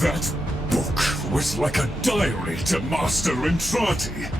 That book was like a diary to Master Entrati.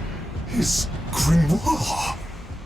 His grimoire.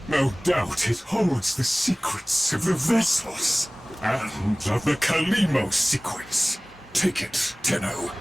No doubt it holds the secrets of the vessels and of the Kalimo sequence. Take it, Tenno.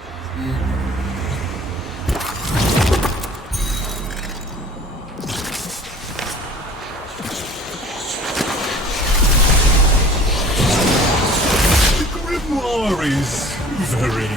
The grimoire is very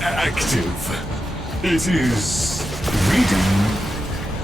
active. It is reading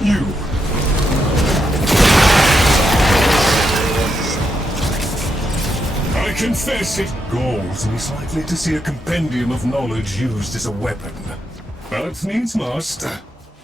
you. I confess it galls me slightly to see a compendium of knowledge used as a weapon. But needs must.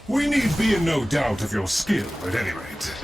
We need be in no doubt of your skill, at any rate.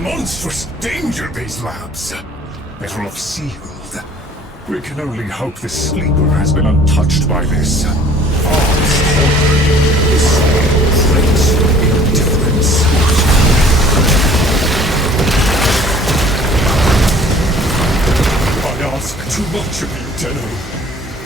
Monstrous danger, these labs. Better off sealed. We can only hope the sleeper has been untouched by this. Great indifference. I ask too much of you, Tenno.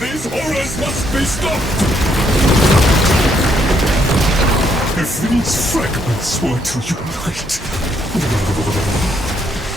These horrors must be stopped! If these fragments were to unite...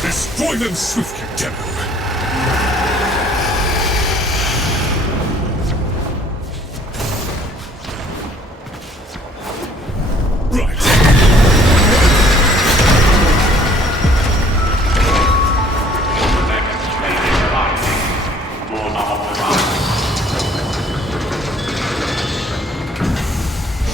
Destroy them swiftly, Tenno.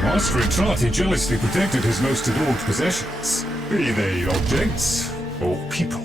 Master Entrati jealously protected his most adored possessions, be they objects or people.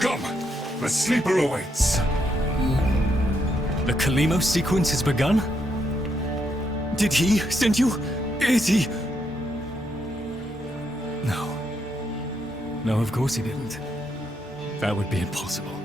Come, the sleeper awaits. The Kalimo sequence has begun? Did he send you? Is he? No. No, of course he didn't. That would be impossible.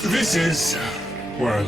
This is, well,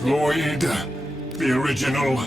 Lloyd, the original.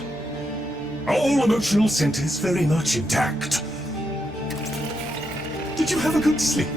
All emotional centers very much intact. Did you have a good sleep?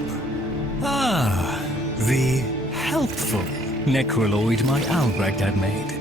Ah, the helpful necroloid my Albrecht had made,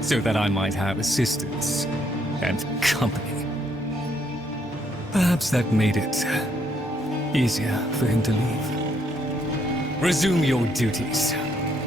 so that I might have assistance and company. Perhaps that made it easier for him to leave. Resume your duties,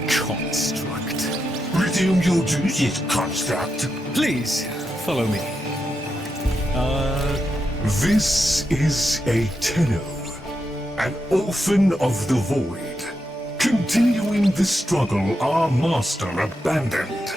construct. Resume your duties, construct. Please, follow me. This is a Tenno, an orphan of the void, continuing the struggle our master abandoned.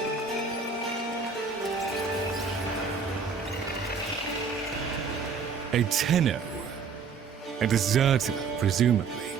A Tenno? A deserter, presumably.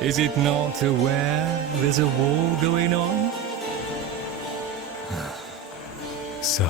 Is it not aware there's a war going on? So...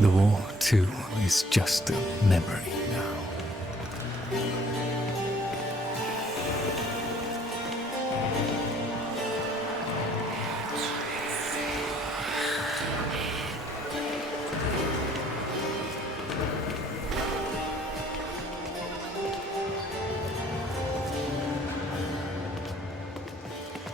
the war, too, is just a memory now.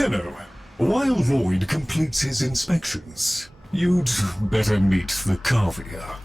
Tenno, while Lloyd completes his inspections, you'd better meet the Carvier,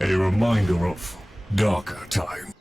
a reminder of darker times.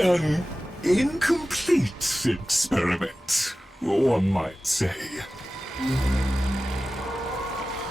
An incomplete experiment, one might say.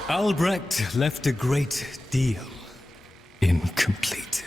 Albrecht left a great deal incomplete.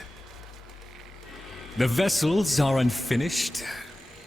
The vessels are unfinished,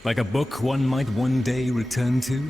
like a book one might one day return to.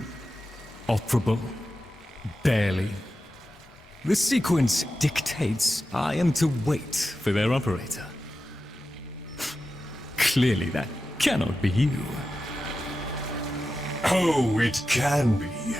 Operable, barely. The sequence dictates I am to wait for their operator. Clearly that cannot be you. Oh, it can be.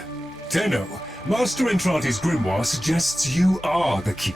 Tenno, Master Entrati's grimoire suggests you are the key.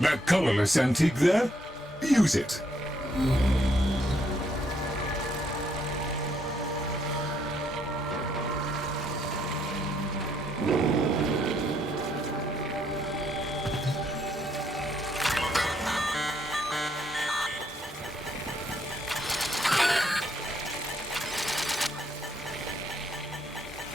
That colorless antique there? Use it.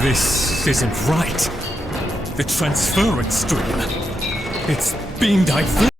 This isn't right. The transference stream. It's being diverted.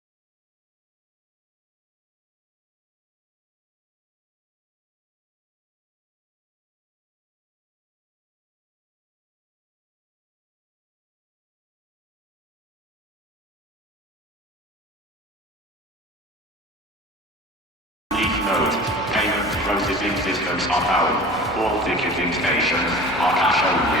Please note, payment processing systems are down. All ticketing stations are cash only.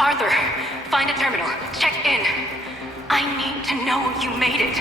Arthur, find a terminal. Check in. I need to know you made it.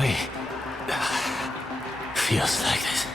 Wait. Feels like there's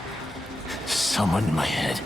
someone in my head.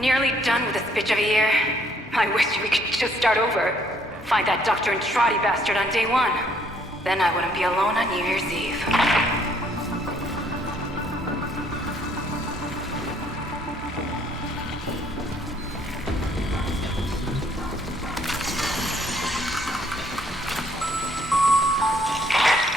Nearly done with this bitch of a year. I wish we could just start over. Find that Dr. Entrati bastard on day one. Then I wouldn't be alone on New Year's Eve.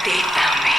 They found me.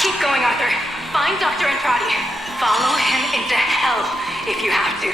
Keep going, Arthur. Find Dr. Entrati. Follow him into hell if you have to.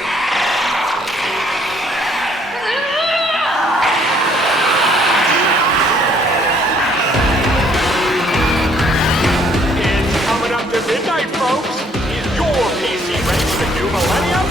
It's coming up to midnight, folks. Is your PC ready for the new millennium?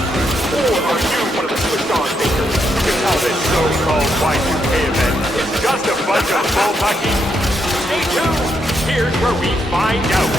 Or are you one of the switched-on thinkers who can tell this so-called Y2K event is just a bunch of bullpucky? Stay tuned. Here's where we find out.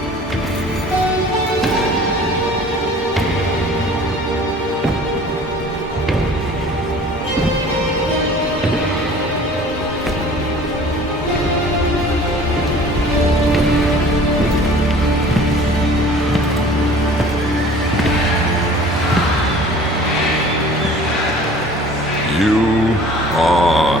You are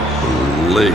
late.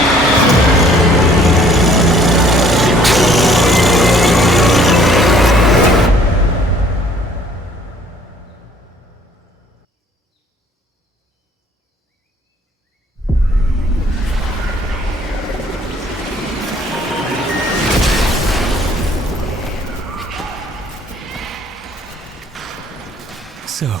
So,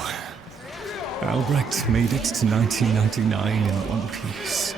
Albrecht made it to 1999 in one piece.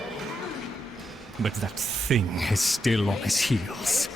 But that thing is still on his heels.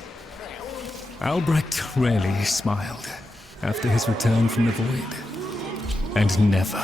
Albrecht rarely smiled after his return from the void. And never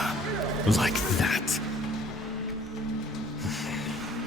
like that.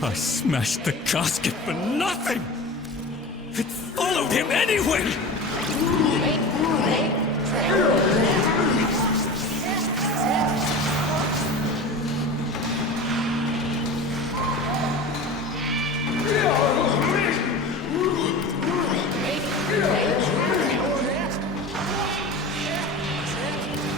I smashed the casket for nothing! It followed him anyway!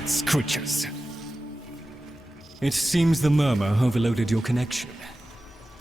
Chance creatures. It seems the murmur overloaded your connection.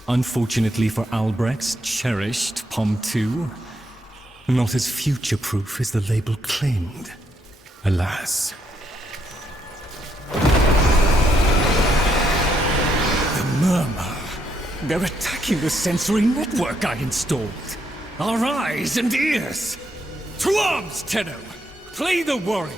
Unfortunately for Albrecht's cherished POM 2, not as future-proof as the label claimed. Alas. The murmur. They're attacking the sensory network I installed. Our eyes and ears. To arms, Tenno! Play the warrior,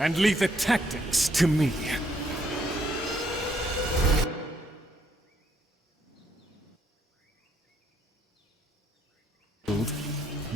and leave the tactics to me.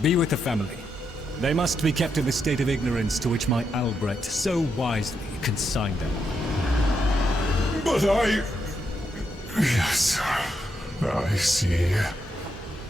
Be with the family. They must be kept in the state of ignorance to which my Albrecht so wisely consigned them. But I... Yes, I see.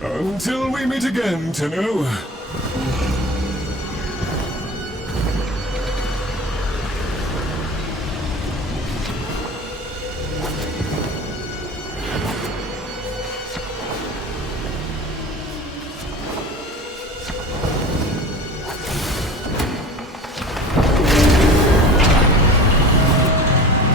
Until we meet again, Tenno.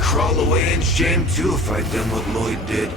Crawl away in shame too if I'd done what Lloyd did.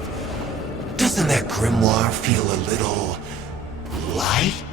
Doesn't that grimoire feel a little... light?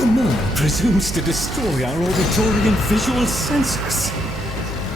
The murmur presumes to destroy our auditory and visual senses.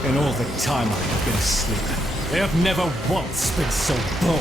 In all the time I have been asleep, they have never once been so bold.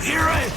Hear it!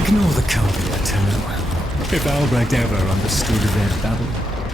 Ignore the caveat, Tenno. If Albrecht ever understood their babble,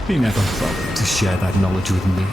he never bothered to share that knowledge with me.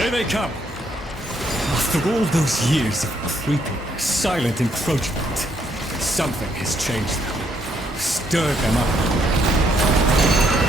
Here they come! After all those years of creeping, silent encroachment, something has changed them, stirred them up.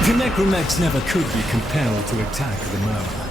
The necromegs never could be compelled to attack the murmur.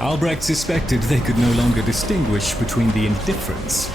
Albrecht suspected they could no longer distinguish between the indifference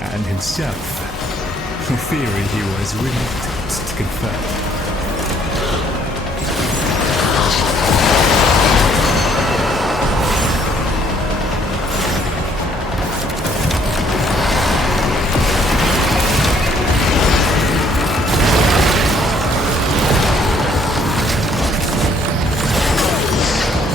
and himself. A theory he was reluctant to confirm.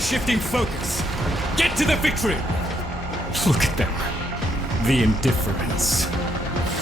Shifting focus. Get to the victory! Look at them. The indifference.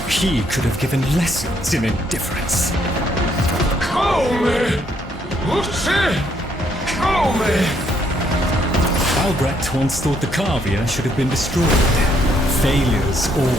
He could have given lessons in indifference. Come! Albrecht once thought the Cavia should have been destroyed. Failures all.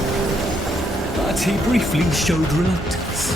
But he briefly showed reluctance.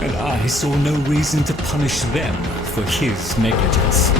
And I saw no reason to punish them for his negligence.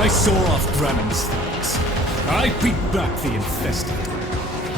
I saw off Brannan's thoughts. I beat back the infested,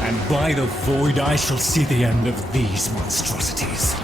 and by the void I shall see the end of these monstrosities.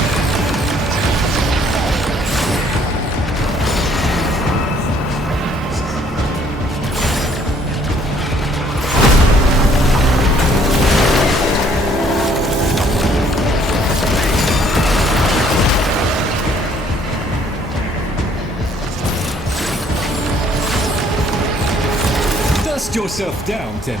Yourself down, Tenno.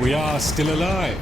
We are still alive.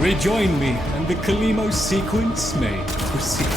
Rejoin me, and the Kalimo sequence may proceed.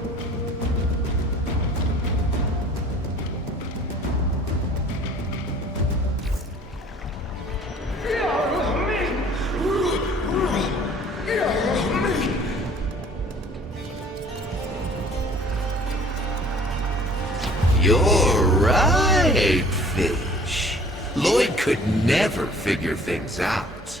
You're right, Fish. Lloyd could never figure things out.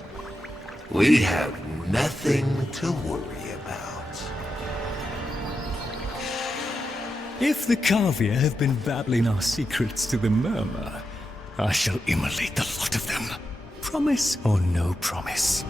We have nothing to worry about. If the Kavir have been babbling our secrets to the Murmur, I shall immolate the lot of them. Promise or no promise?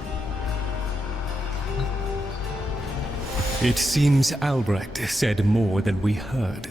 It seems Albrecht said more than we heard.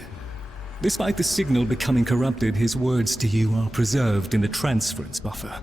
Despite the signal becoming corrupted, his words to you are preserved in the transference buffer.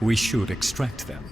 We should extract them.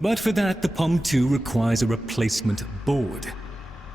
But for that, the POM-2 requires a replacement board.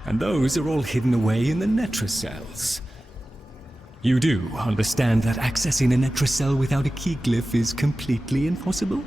And those are all hidden away in the Netracels. You do understand that accessing a Netracell without a key glyph is completely impossible?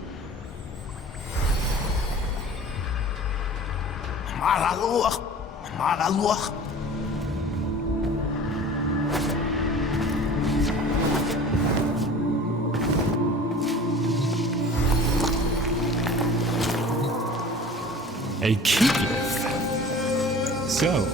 A key glyph. So,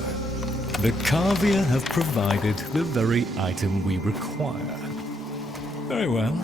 the Kavir have provided the very item we require. Very well.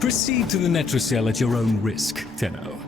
Proceed to the Netracell at your own risk, Tenno.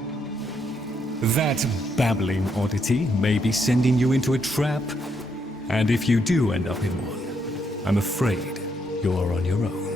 That babbling oddity may be sending you into a trap, and if you do end up in one, I'm afraid you're on your own.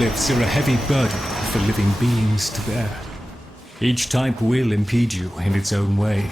Facelifts are a heavy burden for living beings to bear. Each type will impede you in its own way.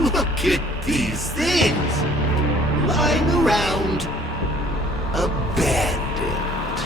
Look at these things lying around, abandoned.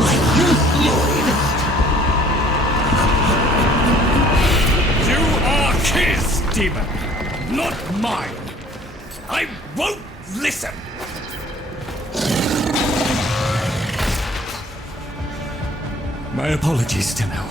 Like you, Lloyd. You are his demon, not mine. I won't listen. My apologies, Tenno.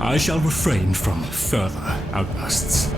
I shall refrain from further outbursts.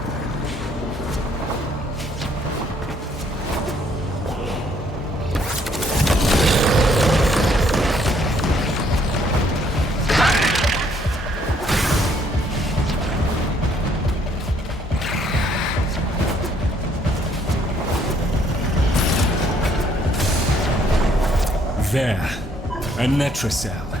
A Netracell.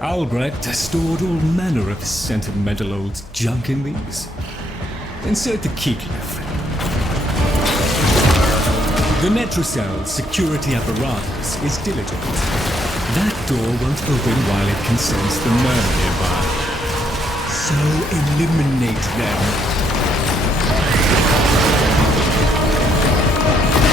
Albrecht stored all manner of sentimental old junk in these. Insert the keycliffe. The Netracell's security apparatus is diligent. That door won't open while it can sense the murder nearby. So eliminate them.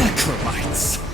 Necromites!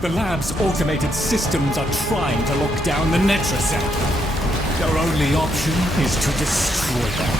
The lab's automated systems are trying to lock down the Netracell. Your only option is to destroy them.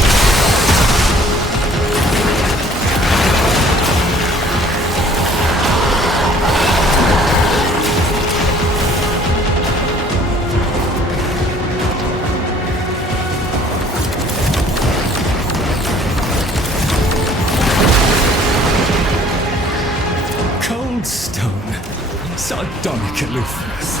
Sardonic aloofness.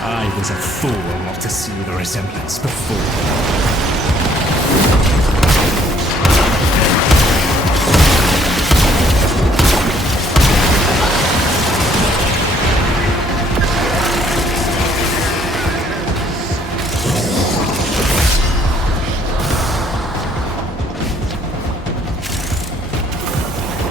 I was a fool not to see the resemblance before.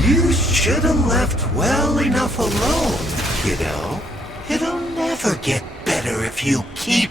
You should have left well enough alone, kiddo. It'll never get better if you keep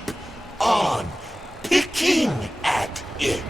on picking at it.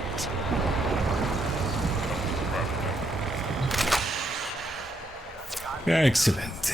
Excellent.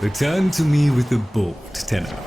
Return to me with the bolt, Tenor.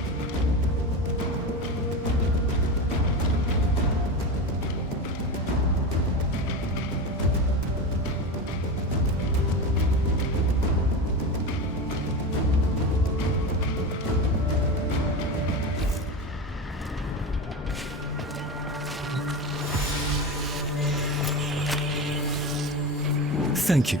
Thank you.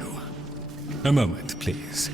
A moment, please.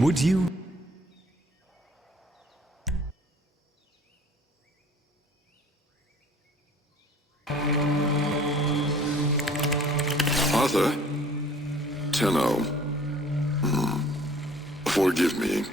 Would you? Arthur? Tenno. Forgive me.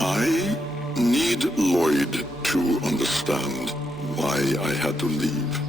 I need Lloyd to understand why I had to leave.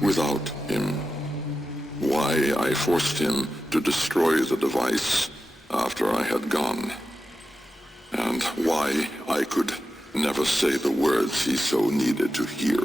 Without him. Why I forced him to destroy the device after I had gone. And why I could never say the words he so needed to hear.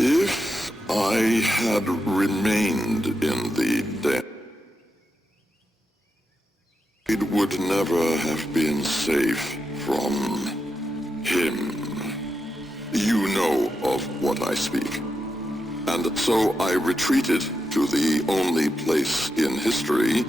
If I had remained in the den, it would never have been safe from him. You know of what I speak. And so I retreated to the only place in history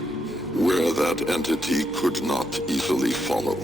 where that entity could not easily follow,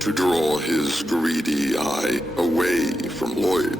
to draw his greedy eye away from Lloyd.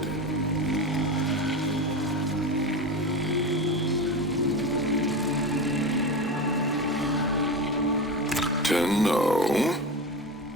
Tenno,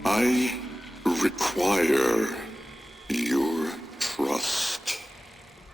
I require your trust.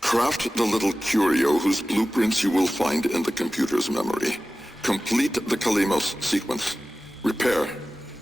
Craft the little curio whose blueprints you will find in the computer's memory. Complete the Kalimos sequence. Repair.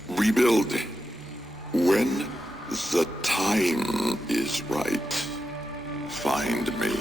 Rebuild. When the time is right, find me.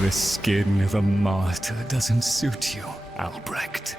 The skin of a martyr doesn't suit you, Albrecht.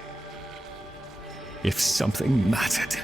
If something mattered,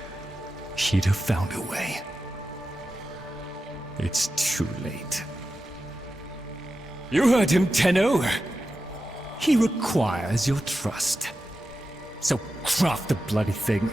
she'd have found a way. It's too late. You heard him, Tenno. He requires your trust. So craft the bloody thing.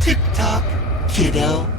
Tick-tock, kiddo.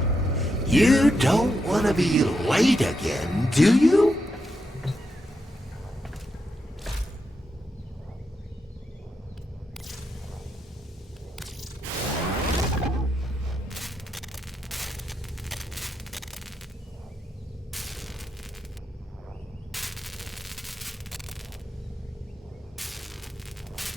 You don't want to be late again, do you?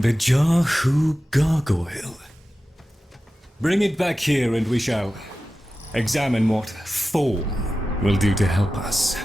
The Jahu gargoyle. Bring it back here and we shall examine what form will do to help us.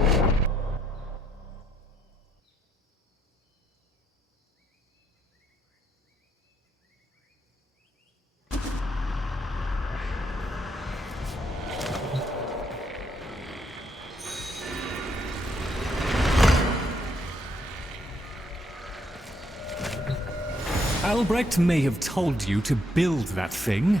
Albrecht may have told you to build that thing,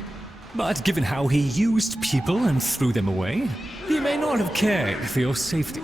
but given how he used people and threw them away, he may not have cared for your safety.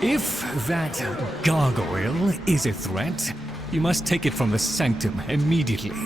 If that gargoyle is a threat, you must take it from the sanctum immediately.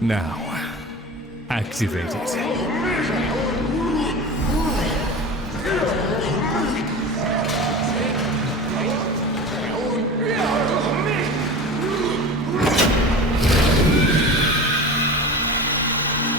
Now, activate it.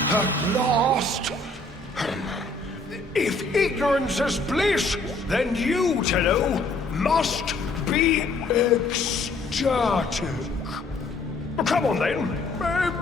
At last! If ignorance is bliss, then you, Tenno, must be ecstatic. Come on then,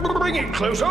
bring it closer.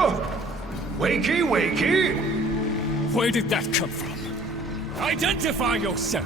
Wakey, wakey. Where did that come from? Identify yourself!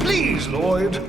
Please, Lloyd,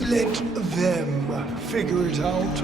let them figure it out.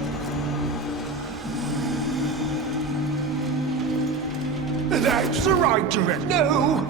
That's the right direction. No,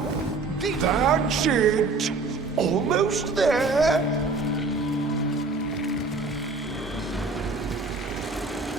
that's it. Almost there.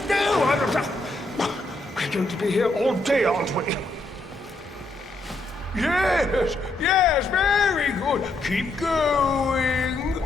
No, we're going to be here all day, aren't we? Yes, very good. Keep going.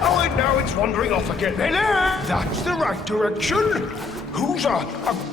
Oh, and now it's wandering off again. Hello! That's the right direction. Who's a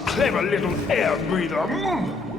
clever little air breather?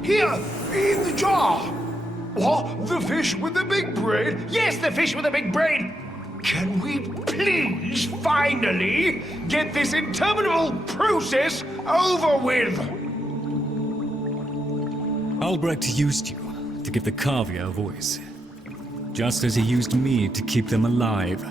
Here, in the jar. What? The fish with the big brain? Yes, the fish with the big brain. Can we please finally get this interminable process over with? Albrecht used you to give the Kavia a voice, just as he used me to keep them alive.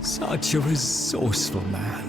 Such a resourceful man.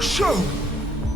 So,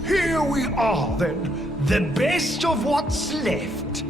here we are then, the best of what's left.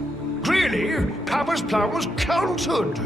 Clearly, Papa's plan was countered.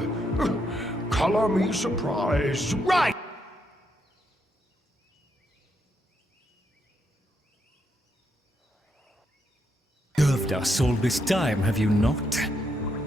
Color me surprised. Right! Served us all this time, have you not?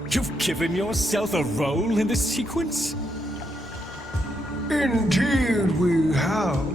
You've given yourself a role in the sequence? Indeed we have.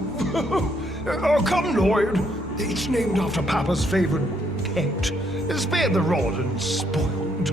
Come, Lloyd. It's named after Papa's favorite pet. Spare the rod and spoiled.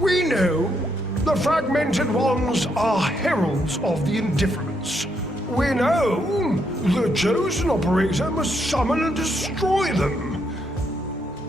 We know the fragmented ones are heralds of the indifference. We know the chosen operator must summon and destroy them.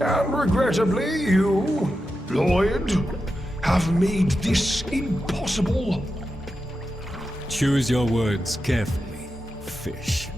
And regrettably, you, Lloyd, have made this impossible. Choose your words carefully, fish.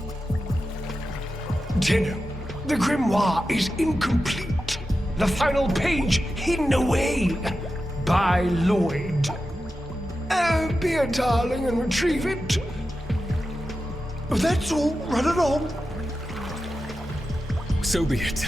Tenno, the grimoire is incomplete. The final page hidden away by Lloyd. Be a darling and retrieve it. That's all. Run along. So be it.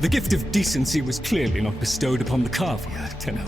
The gift of decency was clearly not bestowed upon the Kavia, Tenno.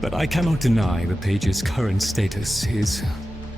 But I cannot deny the page's current status is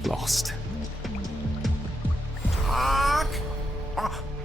lost.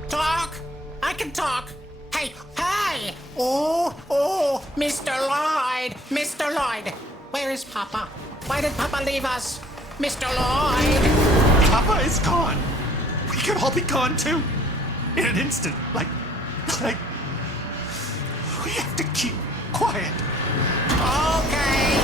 Talk! I can talk! Hey! Oh, Mr. Lloyd! Mr. Lloyd! Where is Papa? Why did Papa leave us? Mr. Lloyd! Papa is gone. We could all be gone too. In an instant. Like... We have to keep quiet. Okay!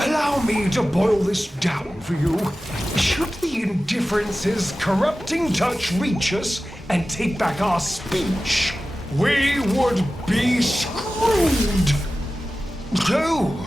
Allow me to boil this down for you. Should the indifference's corrupting touch reach us and take back our speech, we would be screwed. So,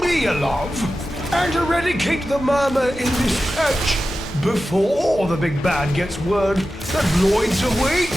be a love and eradicate the murmur in this patch before the big bad gets word that Lloyd's awake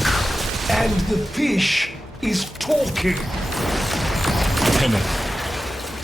and the fish is talking. Tenno,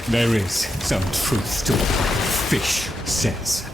there is some truth to what fish says.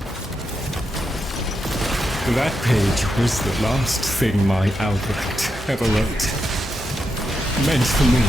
That page was the last thing my Albrecht ever wrote. Meant for me.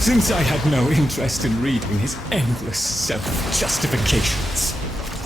Since I had no interest in reading his endless self-justifications,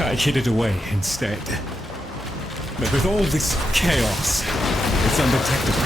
I hid it away instead. But with all this chaos, it's undetectable.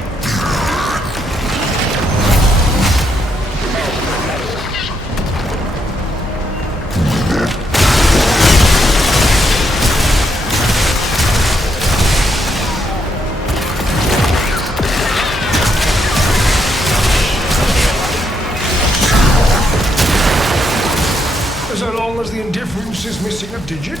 So long as the indifference is missing a digit,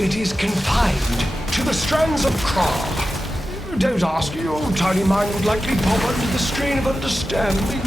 it is confined to the strands of Kra. Don't ask, your tiny mind would likely pop under the strain of understanding.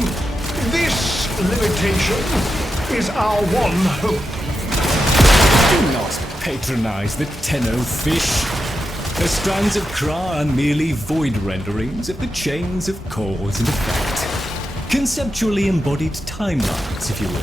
This limitation is our one hope. Do not patronize the Tenno fish. The strands of Kra are merely void renderings of the chains of cause and effect. Conceptually embodied timelines, if you will.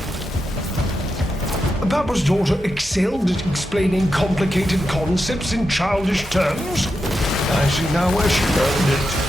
Papa's daughter excelled at explaining complicated concepts in childish terms. I see now where she learned it.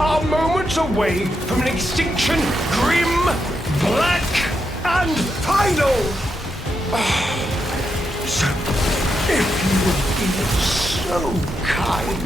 Are moments away from an extinction grim, black, and final. So, if you would be so kind,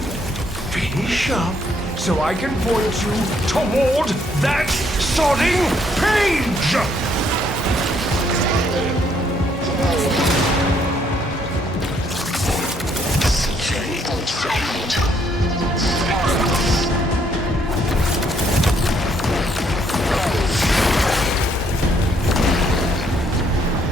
finish up so I can point you toward that sodding page.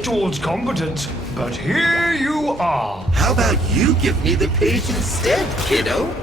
Towards competence, but here you are. How about you give me the page instead, kiddo?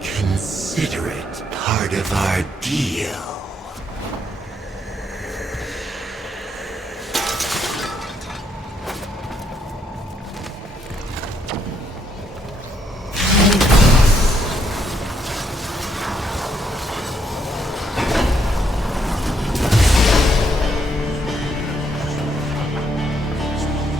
Consider it part of our deal.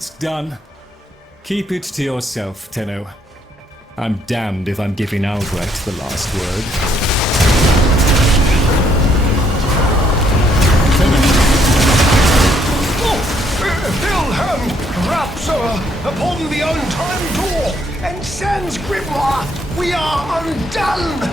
It's done. Keep it to yourself, Tenno. I'm damned if I'm giving Albrecht the last word. Wilhelm raps upon the untimed door, and sans grimoire, we are undone!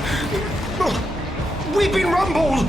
We've been rumbled!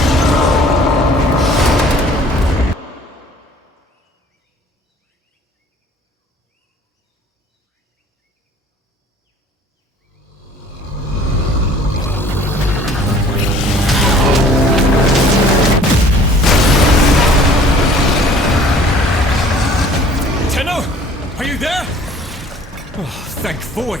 Thank Void.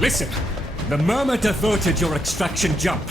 Listen, the Murmur diverted your extraction jump.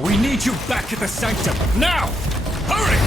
We need you back at the Sanctum, now! Hurry!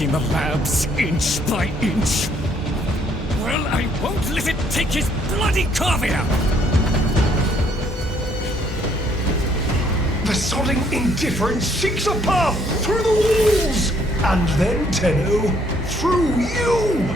The labs inch by inch. Well, I won't let it take his bloody corvia! The sodding indifference seeks a path through the walls, and then, Tenno, through you!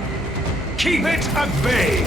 Keep it at bay!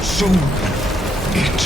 Soon, it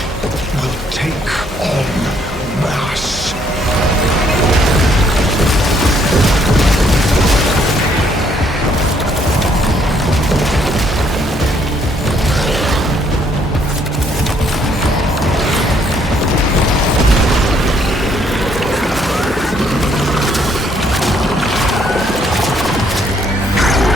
will take on mass.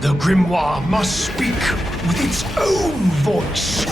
The grimoire must speak with its own voice.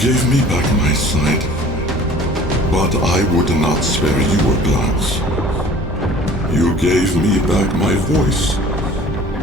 Gave me back my sight, but I would not spare you a glance. You gave me back my voice,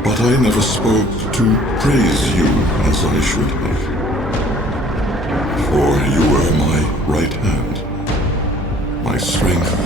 but I never spoke to praise you as I should have. For you were my right hand, my strength,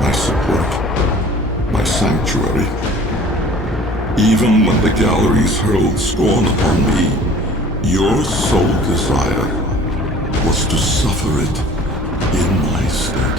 my support, my sanctuary. Even when the galleries hurled scorn upon me, your sole desire was to suffer it in my stead.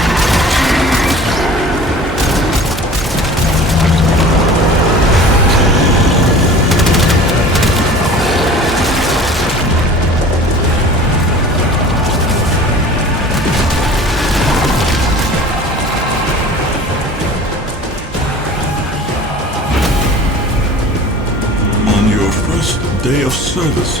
day of service,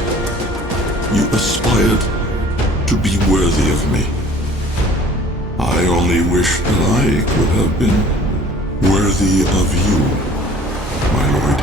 you aspired to be worthy of me. I only wish that I could have been worthy of you, my lord.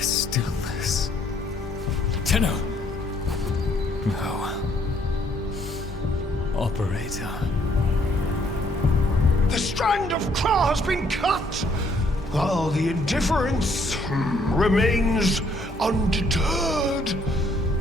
Stillness. Tenno! No. Operator. The strand of claw has been cut, while the indifference remains undeterred.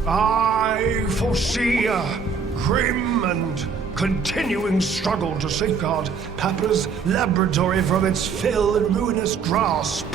I foresee a grim and continuing struggle to safeguard Papa's laboratory from its fell and ruinous grasp.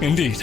Indeed.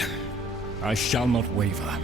I shall not waver.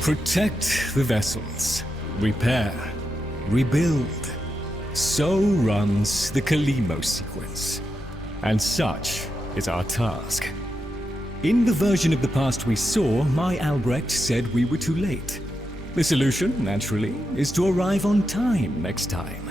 Protect the vessels. Repair. Rebuild. So runs the Kalimo sequence. And such is our task. In the version of the past we saw, my Albrecht said we were too late. The solution, naturally, is to arrive on time next time.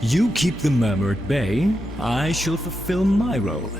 You keep the murmur at bay, I shall fulfill my role.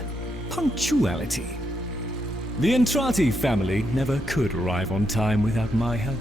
Punctuality. The Entrati family never could arrive on time without my help.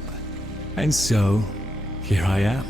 And so, here I am,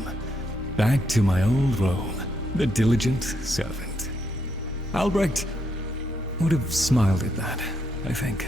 back to my old role, the diligent servant. Albrecht would have smiled at that, I think.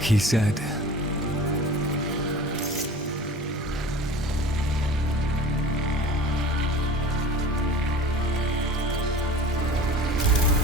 He said,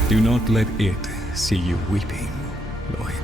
"Do not let it see you weeping, Lloyd."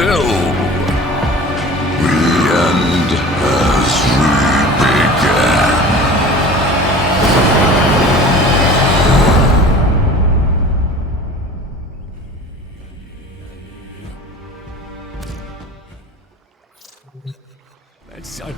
still. The end has re-began.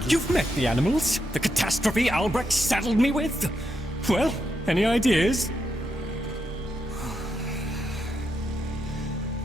You've met the animals? The catastrophe Albrecht saddled me with? Well, any ideas?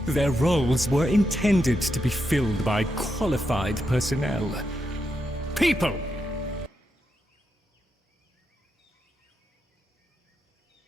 Their roles were intended to be filled by qualified personnel. People